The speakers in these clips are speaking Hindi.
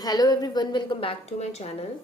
Hello everyone, welcome back to my channel.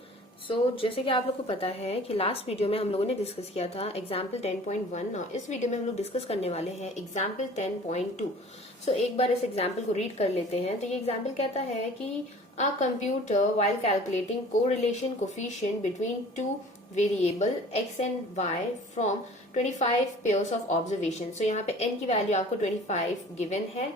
जैसे कि आप लोग को पता है कि लास्ट वीडियो में हम लोगों ने डिस्कस किया था एग्जाम्पल 10.1 और इस वीडियो में हम लोग डिस्कस करने वाले हैं एग्जाम्पल 10.2। एक बार इस एग्जाम्पल को रीड कर लेते हैं। तो ये एग्जाम्पल कहता है कि a computer while calculating correlation coefficient between two variable x and y from 25 pairs of observation. यहाँ पे n की वैल्यू आपको 25 गिवन है।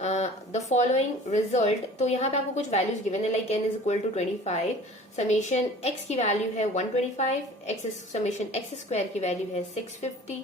द फॉलोइंग रिजल्ट, तो यहाँ पे आपको कुछ वैल्यूज गिवन है, like n is equal to 25, summation x की वैल्यू है 125, समेशन x स्क्वायर की वैल्यू है 650,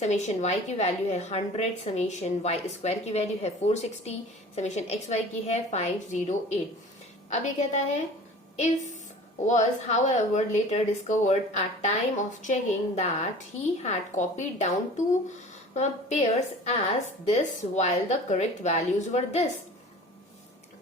समेशन y की वैल्यू है 100, समेशन y स्क्वायर की वैल्यू है 460, समेशन xy की है 508। अब ये कहता है if was however later discovered at time of checking that he had copied down two pairs as this while the correct values were this।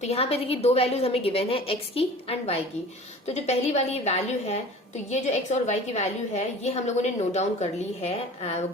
तो यहाँ पे देखिए दो वैल्यूज हमें गिवन है x की एंड y की। तो जो पहली वाली वैल्यू है, तो ये जो x और y की वैल्यू है ये हम लोगों ने नोट डाउन कर ली है।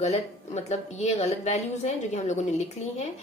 गलत मतलब ये गलत वैल्यूज हैं जो कि हम लोगों ने लिख ली हैं।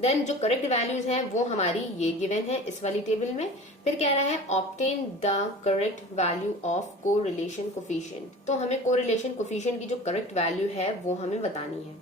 देन जो करेक्ट वैल्यूज हैं वो हमारी ये गिवन है इस वाली टेबल में। फिर कह रहा है obtain the correct value of correlation coefficient. तो हमें कोरिलेशन कोफिशिएंट की जो करेक्ट वैल्यू है वो हमें बतानी है।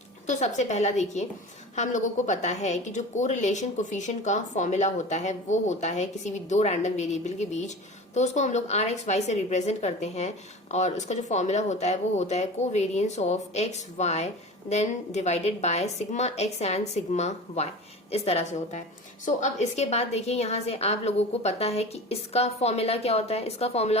तो सबसे पहला देखिए, हम लोगों को पता है कि जो कोरिलेशन कोफिशिएंट का फॉर्मूला होता है वो होता है किसी भी दो रैंडम वेरिएबल के बीच, तो उसको हम लोग RXY से रिप्रेजेंट करते हैं और उसका जो फॉर्मूला होता है वो होता है covariance of XY then divided by sigma x and sigma y। इस तरह से होता है। अब इसके बाद देखिए यहाँ से आप लोगों को पता है कि इसका फॉर्मूला क्या होता है। इसका फॉर्मूला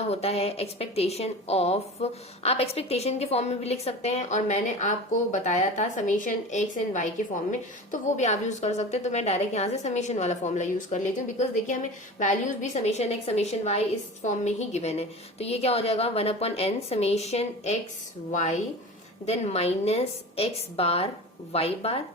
होता है एक्सपेक्टेशन ऑफ, आप एक्सपेक्टेशन के फॉर्म में भी लिख सकते हैं और मैंने आपको बताया था समेशन x एंड y के फॉर्म में, तो वो भी आप यूज कर सकते हैं। तो मैं डायरेक्ट यहाँ से समेशन वाला फॉर्मूला यूज कर लेती हूँ, बिकॉज देखिए हमें वैल्यूज भी समेशन x समेशन y इस फॉर्म में ही गिवन है। तो ये क्या हो जाएगा 1/n summation XY then minus x bar y bar,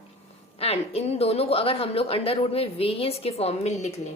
and इन दोनों को अगर हम लोग अंडर रूट में वेरिएंस के फॉर्म में लिख लें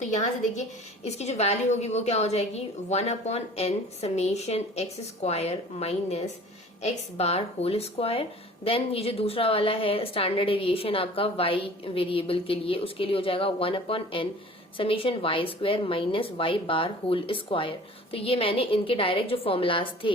तो यहां से देखिए इसकी जो वैल्यू होगी वो क्या हो जाएगी 1/n summation x square minus x bar whole square. Then ये जो दूसरा वाला है स्टैंडर्ड डेविएशन आपका y वेरिएबल के लिए, उसके लिए हो जाएगा 1/n summation y square minus y bar whole square. तो ये मैंने इनके डायरेक्ट जो फॉर्मूलाज थे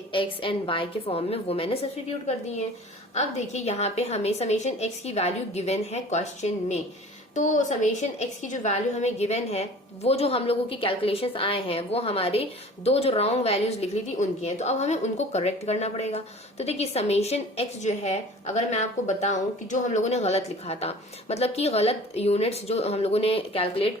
x एंड y के फॉर्म में वो मैंने सब्स्टिट्यूट कर दिए हैं। अब देखिए यहाँ पे हमें समेशन x की वैल्यू गिवन है क्वेश्चन में। तो समेशन x की जो वैल्यू हमें गिवन है वो जो हम लोगों की कैलकुलेशंस आए हैं वो हमारे दो जो रॉन्ग वैल्यूज लिख ली थी उनकी है। तो अब हमें उनको करेक्ट करना पड़ेगा। तो देखिए समेशन x जो है, अगर मैं आपको बताऊं कि जो हम लोगों ने गलत लिखा था, मतलब कि गलत यूनिट्स जो हम लोगों ने कैलकुलेट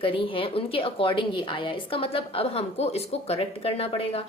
करी हैं उनके अकॉर्डिंग ये आया, इसका मतलब अब हमको इसको करेक्ट करना पड़ेगा।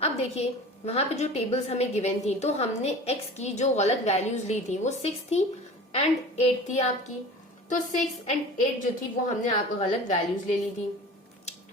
अब देखिए वहां पे जो टेबल्स हमें गिवन थी तो हमने x की जो गलत वैल्यूज ली थी वो 6 थी एंड 8 थी आपकी। तो 6 एंड 8 जो थी वो हमने आप गलत वैल्यूज ले ली थी।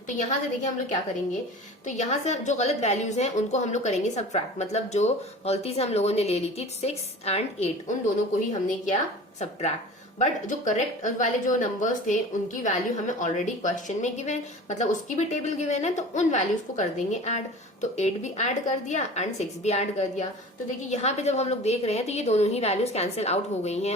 तो यहां से देखिए हम लोग क्या करेंगे, तो यहां से जो गलत वैल्यूज हैं उनको हम लोग करेंगे सब्ट्रैक्ट, मतलब जो गलती से हम लोगों ने ले ली थी 6 एंड 8 उन दोनों को ही हमने किया सब्ट्रैक्ट। बट जो करेक्ट वाले जो नंबर्स थे उनकी वैल्यू हमें ऑलरेडी क्वेश्चन में गिवन, मतलब उसकी भी टेबल गिवन है, तो उन वैल्यूज को कर देंगे ऐड। तो 8 भी ऐड कर दिया एंड 6 भी ऐड कर दिया। तो देखिए यहाँ पे जब हम लोग देख रहे हैं तो ये दोनों ही वैल्यूज कैंसिल आउट हो गई हैं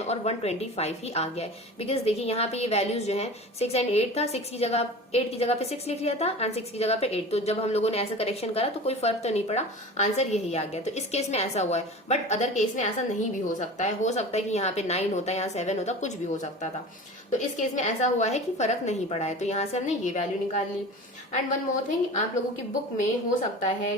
और 125 ही आ गया है। बिकॉज देखिए यहाँ पे ये वैल्यूज जो है 6 एंड 8 था, 6 की जगह 8 की जगह पे 6 लिख लिया था एंड 6 की जगह पे 8। तो जब हम लोगों ने ऐसा करेक्शन करा तो कोई फर्क तो नहीं पड़ा, आंसर यही आ गया। तो इस केस में ऐसा हुआ है, बट अदर केस में ऐसा नहीं भी हो सकता है। हो सकता है कि यहाँ पे 9 होता है, यहाँ 7 होता, कुछ भी हो सकता था। तो इस केस में ऐसा हुआ है कि फर्क नहीं पड़ा है, तो यहाँ से हमने ये वैल्यू निकाल ली। एंड वन मोर थिंग, आप लोगों की बुक में हो सकता है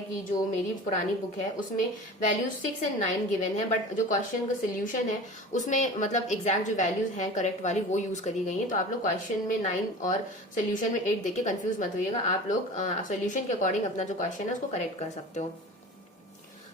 कि जो मेरी पुरानी बुक है उसमें वैल्यूज 6 एंड 9 गिवन है, बट जो क्वेश्चन का सोल्यूशन है उसमें मतलब एग्जैक्ट जो वैल्यूज हैं करेक्ट वाली वो यूज करी गई है। तो आप लोग क्वेश्चन में 9 और सोल्यूशन में 8 देके कंफ्यूज मत होइएगा, आप लोग सोल्यूशन के अकॉर्डिंग अपना जो क्वेश्चन है उसको करेक्ट कर सकते हो।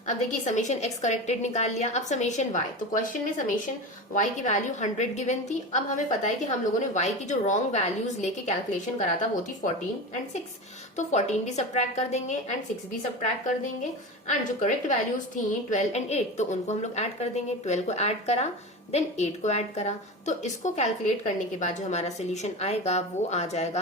अब देखिए समेशन x करेक्टेड निकाल लिया। अब समेशन y, तो क्वेश्चन में समेशन y की वैल्यू 100 गिवन थी। अब हमें पता है कि हम लोगों ने y की जो रॉन्ग वैल्यूज लेके कैलकुलेशन करा था वो थी 14 एंड 6। तो 14 भी सब्ट्रैक्ट कर देंगे एंड 6 भी सब्ट्रैक्ट कर देंगे एंड जो करेक्ट वैल्यूज थी 12 एंड 8 तो उनको हम लोग ऐड कर देंगे। 12 को ऐड करा देन 8 को ऐड करा, तो इसको कैलकुलेट करने के बाद जो हमारा सोल्यूशन आएगा वो आ जाएगा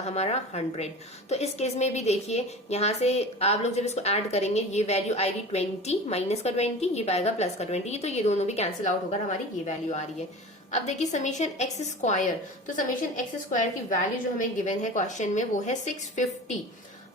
हमारा 100। तो इस केस में भी देखिए यहाँ से आप लोग जब इसको ऐड करेंगे ये वैल्यू आएगी 20 माइनस का 20, ये पाएगा प्लस का 20, तो ये दोनों भी कैंसिल आउट होकर हमारी ये वैल्यू आ रही है। अब देखिए समीशन एक्स स्क्वायर, तो समीशन एक्स स्क्वायर की वैल्यू जो हमें गिवन है क्वेश्चन में वो है 650।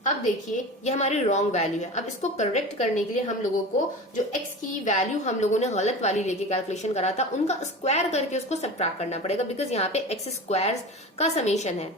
अब देखिए ये हमारी रॉन्ग वैल्यू है। अब इसको करेक्ट करने के लिए हम लोगों को जो x की वैल्यू हम लोगों ने गलत वाली लेके कैलकुलेशन करा था उनका स्क्वायर करके उसको सबट्रैक्ट करना पड़ेगा, बिकॉज यहाँ पे एक्स स्क्वायर का समेशन है।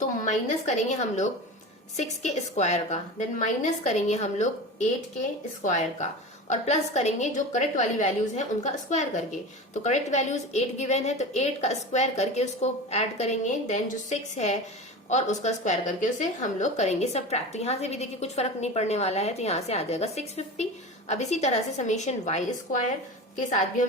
तो माइनस करेंगे हम लोग 6 के स्क्वायर का, देन माइनस करेंगे हम लोग 8 के स्क्वायर का, और प्लस करेंगे जो करेक्ट वाली वैल्यूज हैं उनका स्क्वायर करके। तो करेक्ट वैल्यूज 8 गिवन है तो 8 का स्क्वायर करके उसको ऐड करेंगे, देन जो 6 है और उसका स्क्वायर करके उसे हम लोग करेंगे सबट्रैक्ट। तो यहाँ से भी देखिए कुछ फर्क नहीं पड़ने वाला है, तो यहाँ से आ जाएगा 650। अब इसी तरह से समेशन वाई स्क्वायर के साथ भी हम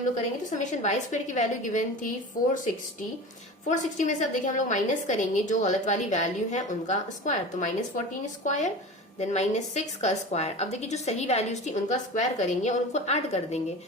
लोग करेंगे। तो समेशन वाई स्क्वायर की वैल्यू गिवन थी 460 में से अब देखिए हम लोग माइनस करेंगे जो गलत वाली वैल्यू है उनका स्क्वायर, तो -14 स्क्वायर, देन -6 का स्क्वायर। अब देखिए जो सही वैल्यूज थी उनका स्क्वायर करेंगे और उनको ऐड कर देंगे,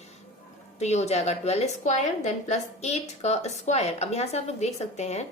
तो ये हो जाएगा 12 स्क्वायर, देन +8 का स्क्वायर। अब यहाँ से आप लोग देख सकते हैं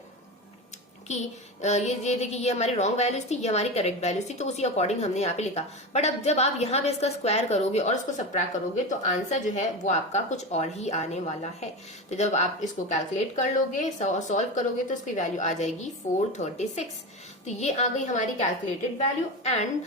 कि ये देखिए ये हमारी रॉन्ग वैल्यूज थी, ये हमारी करेक्ट वैल्यूज थी, तो उसी अकॉर्डिंग हमने यहाँ पे लिखा। बट अब जब आप यहाँ पे इसका स्क्वायर करोगे और इसको सबट्रैक्ट करोगे तो आंसर जो है वो आपका कुछ और ही आने वाला है। तो जब आप इसको कैलकुलेट कर लोगे, सॉल्व करोगे, तो इसकी वैल्यू आ जाएगी 436। तो ये आ गई हमारी calculated value. And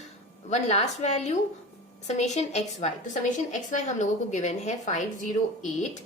one last value summation X Y. तो समेशन एक्स वाई हम लोगों को गिवन है 508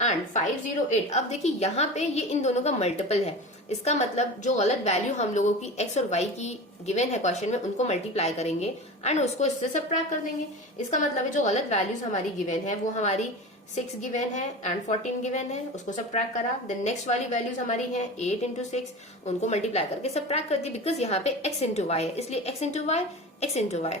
एंड 508। अब देखिए यहाँ पे ये इन दोनों का मल्टीपल है, इसका मतलब जो गलत वैल्यू हम लोगों की एक्स और वाई की गिवन है क्वेश्चन में उनको मल्टीप्लाई करेंगे एंड उसको इससे सबट्रैक्ट कर देंगे। इसका मतलब है जो गलत वैल्यूज हमारी गिवन है वो हमारी 6 गिवन है एंड 14 गिवन है, उसको सबट्रैक्ट करा। देन नेक्स्ट वाली वैल्यूज हमारी है 8 इंटू 6, उनको मल्टीप्लाई करके सबट्रैक्ट कर दी, बिकॉज यहाँ पे x इंटू वाई है, इसलिए x into Y, x into Y,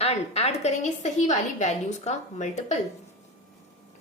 and add करेंगे सही वाली वैल्यूज का मल्टीपल।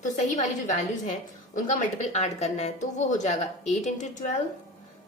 तो सही वाली जो वैल्यूज है उनका मल्टीपल ऐड करना है, तो वो हो जाएगा 8 इंटू 12,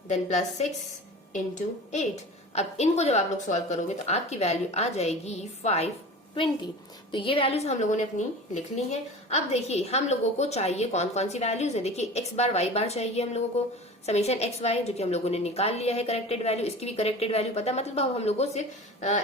देन +6 इंटू 8। अब इनको जब आप लोग सॉल्व करोगे तो आपकी वैल्यू आ जाएगी 520। तो ये वैल्यूज हम लोगों ने अपनी लिख ली हैं। अब देखिए हम लोगों को चाहिए कौन कौन सी वैल्यूज है। देखिए x बार y बार चाहिए हम लोगों को, समेशन एक्स वाई जो कि हम लोगों ने निकाल लिया है करेक्टेड वैल्यू, इसकी भी करेक्टेड वैल्यू पता, मतलब अब हम लोगों को सिर्फ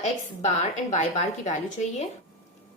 x बार एंड y बार की वैल्यू चाहिए।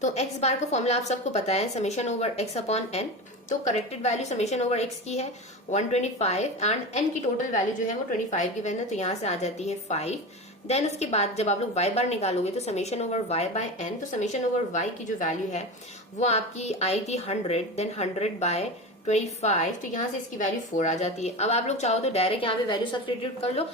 तो x बार का फॉर्मूला आप सबको पता है, summation over x upon n। तो corrected value summation over x की है 125 एंड n की टोटल वैल्यू जो है वो 25 की वैल्यू है, तो यहाँ से आ जाती है 5। देन उसके बाद जब आप लोग y बार निकालोगे तो summation over y by n, तो समेशन ओवर y की जो वैल्यू है वो आपकी आई थी 100, देन 100 बाय 25, तो यहाँ से इसकी वैल्यू 4 आ जाती है। अब आप लोग चाहो तो डायरेक्ट यहाँ पे वैल्यू सब्स्टिट्यूट कर लो,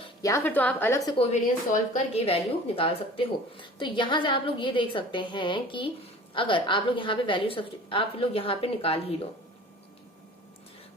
या फिर तो आप अलग से कोवेरिएंस सॉल्व करके वैल्यू निकाल सकते हो। तो यहाँ से आप लोग ये देख सकते हैं कि अगर आप लोग यहाँ पे वैल्यू आप लोग यहाँ पे निकाल ही लो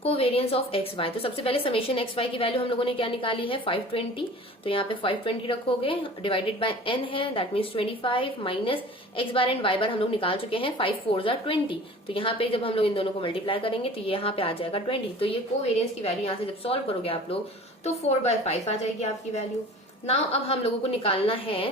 कोवेरिएंस ऑफ एक्स वाई, तो सबसे पहले समेशन एक्स वाई की वैल्यू हम लोगों ने क्या निकाली है 520, तो यहाँ पे 520 रखोगे, डिवाइडेड बाय n है, that means 25 minus X bar and Y bar हम लोग निकाल चुके हैं, 5 4 20। तो यहाँ पे जब हम लोग इन दोनों को मल्टीप्लाई करेंगे तो ये यहाँ पे आ जाएगा 20। तो ये कोवेरिएंस की वैल्यू यहाँ से जब सॉल्व करोगे आप लोग तो 4/5 आ जाएगी आपकी वैल्यू। नाउ अब हम लोगों को निकालना है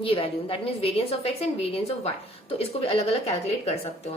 ये value, that means variance of X and variance of Y. तो इसको भी अलग अलग कैलकुलेट कर सकते हो।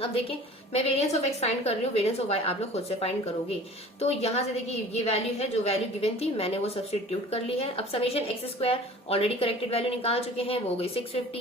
अब देखिए मैं वेरिएंस ऑफ एक्स फाइंड कर रही हूँ, वेरिएंस ऑफ वाई आप लोग खुद से फाइंड करोगे। तो यहाँ से देखिए ये वैल्यू है जो वैल्यू गिवन थी मैंने वो सब्स्टिट्यूट कर ली है। अब summation x square already corrected value निकाल चुके हैं, वो हो गई 650,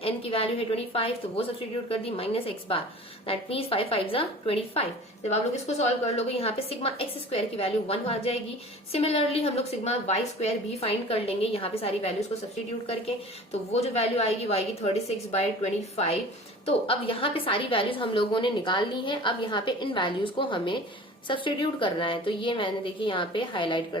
n की वैल्यू है 25, तो वो सब्स्टिट्यूट कर दी, minus X bar, that means 5 5 25। जब आप लोग इसको सॉल्व कर लोगे यहाँ पे सिग्मा एक्स स्क्वायर की वैल्यू 1 आ जाएगी। सिमिलरली हम लोग सिग्मा वाई स्क्वायर भी फाइंड कर लेंगे यहाँ पे सारी वैल्यूज को सब्स्टिट्यूट करके, तो वो जो वैल्यू आएगी वो आएगी 36/25। तो अब यहाँ पे सारी वैल्यूज हम लोगों ने निकाल ली हैं। अब यहाँ पे इन वैल्यूज को हमें सब्स्टिट्यूट करना है, तो ये मैंने देखिए यहाँ पे हाईलाइट कर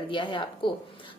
दिया है आपको।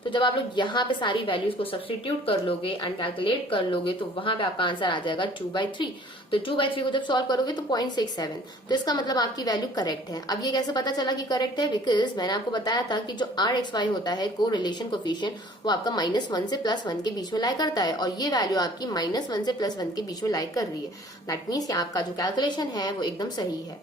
तो जब आप लोग यहाँ पे सारी वैल्यूज को सब्स्टिट्यूट कर लोगे एंड कैलकुलेट कर लोगे तो वहां पे आपका आंसर आ जाएगा 2/3। तो 2/3 को जब सॉल्व करोगे तो 0.67, तो इसका मतलब आपकी वैल्यू करेक्ट है। अब ये कैसे पता चला कि करेक्ट है, बिकॉज मैंने आपको बताया था कि जो RXY होता है को रिलेशन कोफिशिएंट वो आपका -1 से +1 के बीच में लाई करता है, और ये वैल्यू आपकी -1 से +1 के बीच में लाई कर रही है। दैट मीन्स आपका जो कैलकुलेशन है वो एकदम सही है।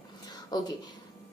ओके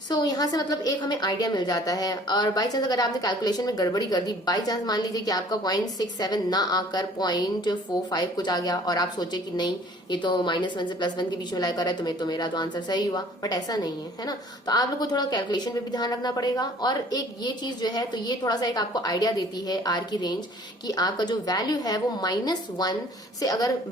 सो यहाँ से मतलब एक हमें आइडिया मिल जाता है। और बाई चांस अगर आपने कैलकुलेशन में गड़बड़ी कर दी, बाई चांस मान लीजिए कि आपका 0.67 ना आकर 0.45 कुछ आ गया और आप सोचे कि नहीं ये तो -1 से +1 के बीच में लाई कर रहा है तो मेरा तो आंसर सही हुआ, बट ऐसा नहीं है, है ना। तो आप लोग को थोड़ा कैलकुलेशन पे भी ध्यान रखना पड़ेगा। और एक ये चीज जो है तो ये थोड़ा सा एक आपको आइडिया देती है आर की रेंज कि आपका जो वैल्यू है वो -1 से अगर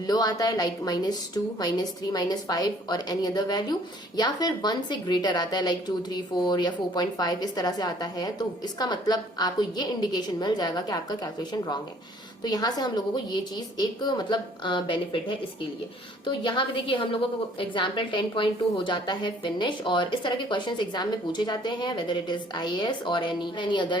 लो आता है लाइक -2, -3, -5 और एनी अदर वैल्यू, या फिर 1 से ग्रेटर आता है लाइक 2, 3, 4 या 4.5 इस तरह से आता है, तो इसका मतलब आपको ये इंडिकेशन मिल जाएगा कि आपका कैलकुलेशन रॉन्ग है। तो यहाँ से हम लोगों को ये चीज एक मतलब बेनिफिट है इसके लिए। तो यहाँ पे देखिए हम लोगों को एग्जाम्पल 10.2 हो जाता है फिनिश, और इस तरह के क्वेश्चंस एग्जाम में पूछे जाते हैं, वेदर इट इज आईएएस और एनी अदर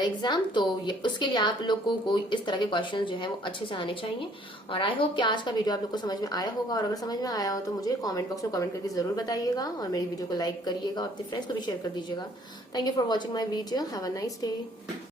एग्जाम। तो उसके लिए आप लोगों को इस तरह के क्वेश्चंस जो है वो अच्छे से आने चाहिए। और आई होप कि आज का वीडियो आप लोग को समझ में आया होगा, और अगर समझ में आया हो तो मुझे कॉमेंट बॉक्स में कमेंट करके जरूर बताइएगा, और मेरी वीडियो को लाइक करिएगा और अपने फ्रेंड्स को भी शेयर कर दीजिएगा। Thank you for watching my video. Have a nice day.